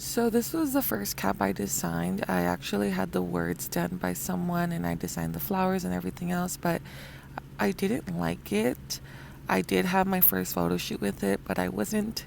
So this was the first cap I designed. I actually had the words done by someone and I designed the flowers and everything else, but I didn't like it. I did have my first photo shoot with it, but I wasn't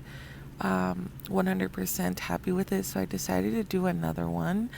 100% happy with it, so I decided to do another one.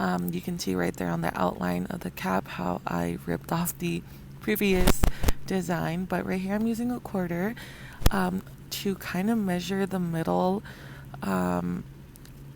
You can see right there on the outline of the cap how I ripped off the previous design, but right here I'm using a quarter to kind of measure the middle,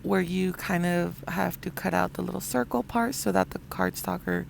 where you kind of have to cut out the little circle part so that the cardstock or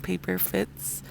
paper fits.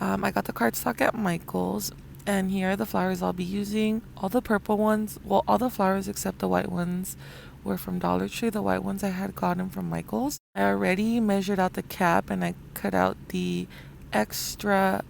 I got the cardstock at Michael's, and here are the flowers I'll be using. All the purple ones, well, all the flowers except the white ones were from Dollar Tree. The white ones I had gotten from Michael's. I already measured out the cap and I cut out the extra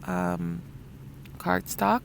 cardstock.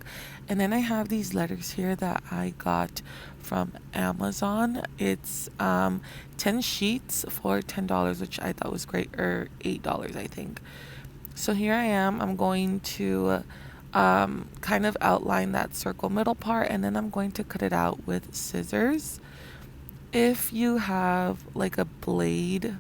And then I have these letters here that I got from Amazon. It's 10 sheets for $10, which I thought was great, or $8, I think. So here I am. I'm going to kind of outline that circle middle part, and then I'm going to cut it out with scissors. If you have like a blade,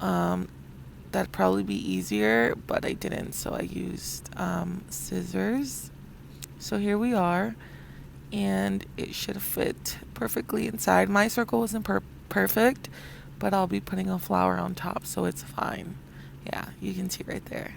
that'd probably be easier, but I didn't, so I used scissors. So here we are, and it should fit perfectly inside. My circle wasn't perfect, but I'll be putting a flower on top, so it's fine. Yeah, you can see right there.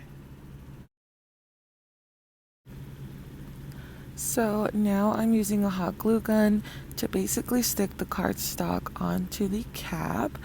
So now I'm using a hot glue gun to basically stick the cardstock onto the cap,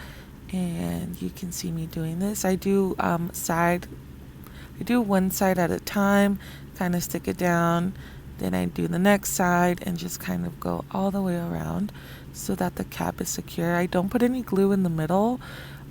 and you can see me doing this. I do one side at a time, kind of stick it down, then I do the next side and just kind of go all the way around so that the cap is secure. I don't put any glue in the middle.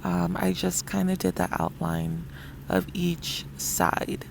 I just kind of did the outline of each side.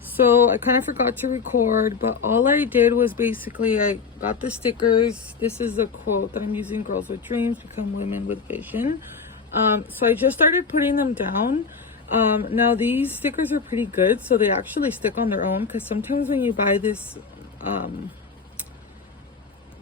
So I kind of forgot to record, but all I did was basically I got the stickers. This is a quote that I'm using: girls with dreams become women with vision. So I just started putting them down. Now these stickers are pretty good, so they actually stick on their own, because sometimes when you buy this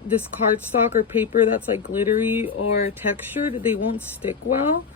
this cardstock or paper that's like glittery or textured, they won't stick well.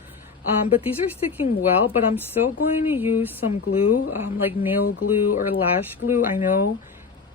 But these are sticking well, but I'm still going to use some glue, like nail glue or lash glue. I know,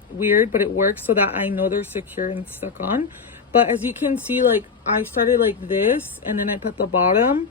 weird, but it works, so that I know they're secure and stuck on. But as you can see, like I started like this, and then I put the bottom,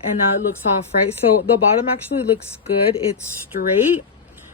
and now it looks off, right? So the bottom actually looks good. It's straight,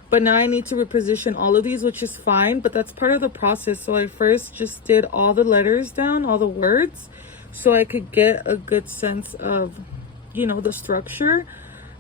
but now I need to reposition all of these, which is fine, but that's part of the process. So I first just did all the letters down, all the words, so I could get a good sense of, you know, the structure.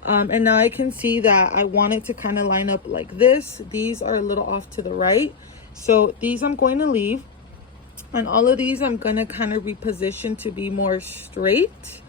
And now I can see that I want it to kind of line up like this. These are a little off to the right, so these I'm going to leave, and all of these I'm going to kind of reposition to be more straight.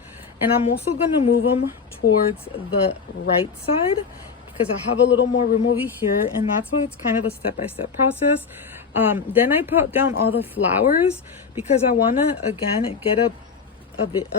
And I'm also going to move them towards the right side because I have a little more room over here, and that's why it's kind of a step-by-step process. Then I put down all the flowers because I want to again get a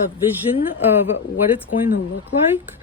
vision of what it's going to look like,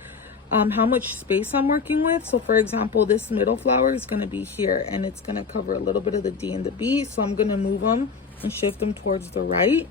how much space I'm working with. So for example, this middle flower is going to be here, and it's going to cover a little bit of the D and the B, so I'm going to move them and shift them towards the right.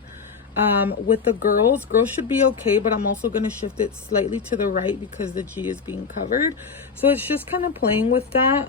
With the girls should be okay, but I'm also going to shift it slightly to the right because the G is being covered. So it's just kind of playing with that,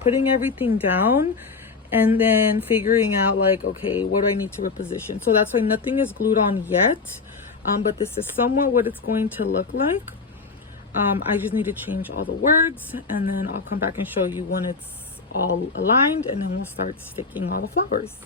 putting everything down, and then figuring out like, okay, what do I need to reposition? So that's why nothing is glued on yet. But this is somewhat what it's going to look like. I just need to change all the words, and then I'll come back and show you when it's all aligned, and then we'll start sticking all the flowers.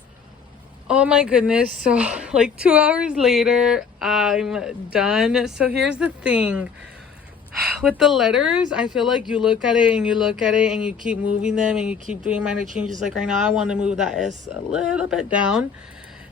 Oh my goodness, so like 2 hours later, I'm done. So here's the thing. With the letters, I feel like you look at it and you look at it and you keep moving them and you keep doing minor changes. Like right now, I want to move that S a little bit down.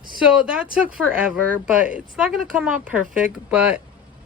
So that took forever, but it's not going to come out perfect, but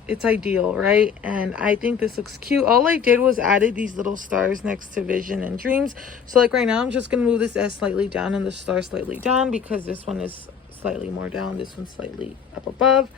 it's ideal, right? And I think this looks cute. All I did was added these little stars next to vision and dreams. So like right now, I'm just going to move this S slightly down and the star slightly down because this one is slightly more down. This one's slightly up above.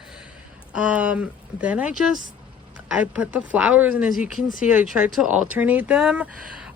Then I put the flowers, and as you can see, I tried to alternate them.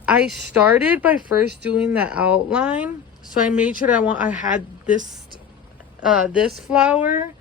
I started by first doing the outline. So I made sure that I had this this flower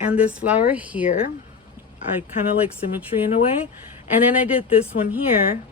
and this flower here. I kind of like symmetry in a way. And then I did this one here.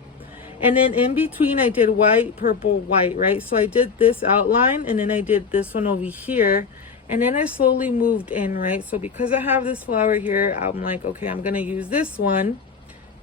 And then in between I did white, purple, white, right? So I did this outline and then I did this one over here. And then I slowly moved in, right? So because I have this flower here, I'm like, okay, I'm gonna use this one.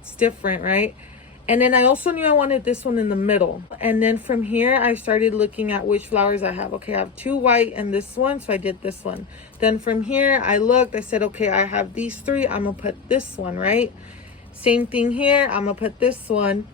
It's different, right? And then I also knew I wanted this one in the middle. And then from here, I started looking at which flowers I have. Okay, I have 2 white and this one, so I did this one. Then from here, I looked, I said, okay, I have these 3, I'm gonna put this one, right? Same thing here, I'm gonna put this one.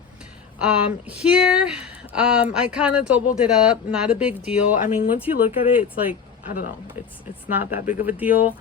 Here, I kind of doubled it up, not a big deal. I mean, once you look at it, it's like, I don't know, it's not that big of a deal.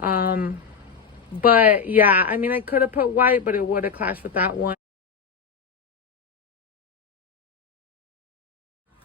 But yeah, I mean, I could have put white, but it would have clashed with that one.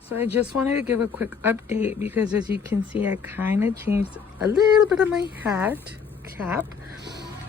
So I just wanted to give a quick update because as you can see, I kind of changed a little bit of my hat cap.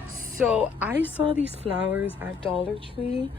So I saw these flowers at Dollar Tree,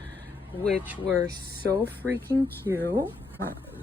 which were so freaking cute.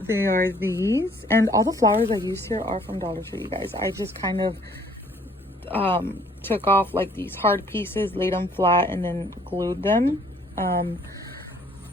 They are these, and all the flowers I use here are from Dollar Tree, you guys. I just kind of took off like these hard pieces, laid them flat, and then glued them.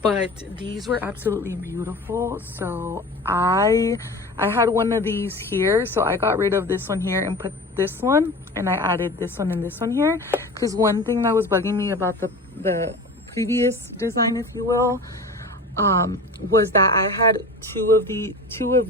But these were absolutely beautiful. So I had one of these here, so I got rid of this one here and put this one, and I added this one and this one here, because one thing that was bugging me about the previous design, if you will, was that I had two of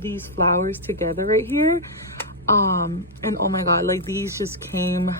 these flowers together right here, and oh my god, like these just came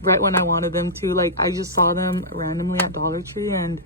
right when I wanted them to. Like I just saw them randomly at Dollar Tree, and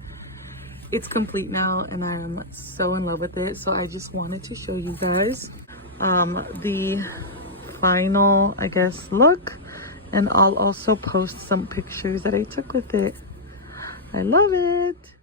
it's complete now, and I'm so in love with it. So I just wanted to show you guys the final, I guess, look, and I'll also post some pictures that I took with it. I love it.